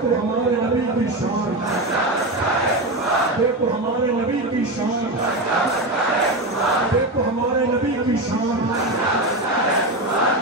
देखो हमारे नबी की शान, देखो हमारे नबी की शान, देखो हमारे नबी की शान,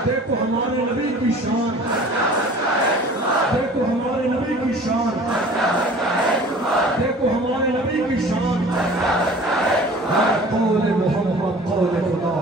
देखो हमारे नबी की शान, देखो हमारे नबी की शान, देखो हमारे नबी की शान। कौल मोहम्मद कौल खुदा,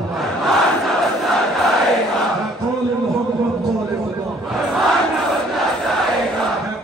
कौल मोहम्मद कौल खुदा,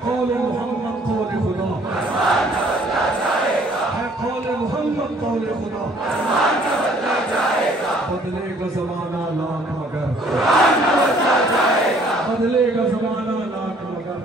कौल मोहम्मद कौल खुदा, कौल मोहम्मद कौल खुदा। बदलेगा जमाना लाख मगर, बदलेगा जमाना लाख मगर,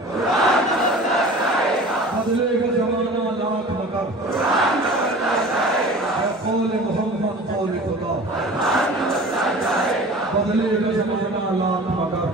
बदलेगा जमाना लाख मगर। कौल मोहम्मद कौल खुदा, बदलेगा जमाना लाख मगर,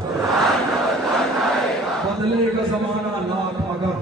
बदलेगा जमाना लाख मगर,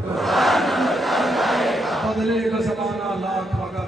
बदलेगा जमाना लाख मगर।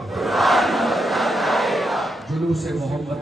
जुलूस मोहम्मदी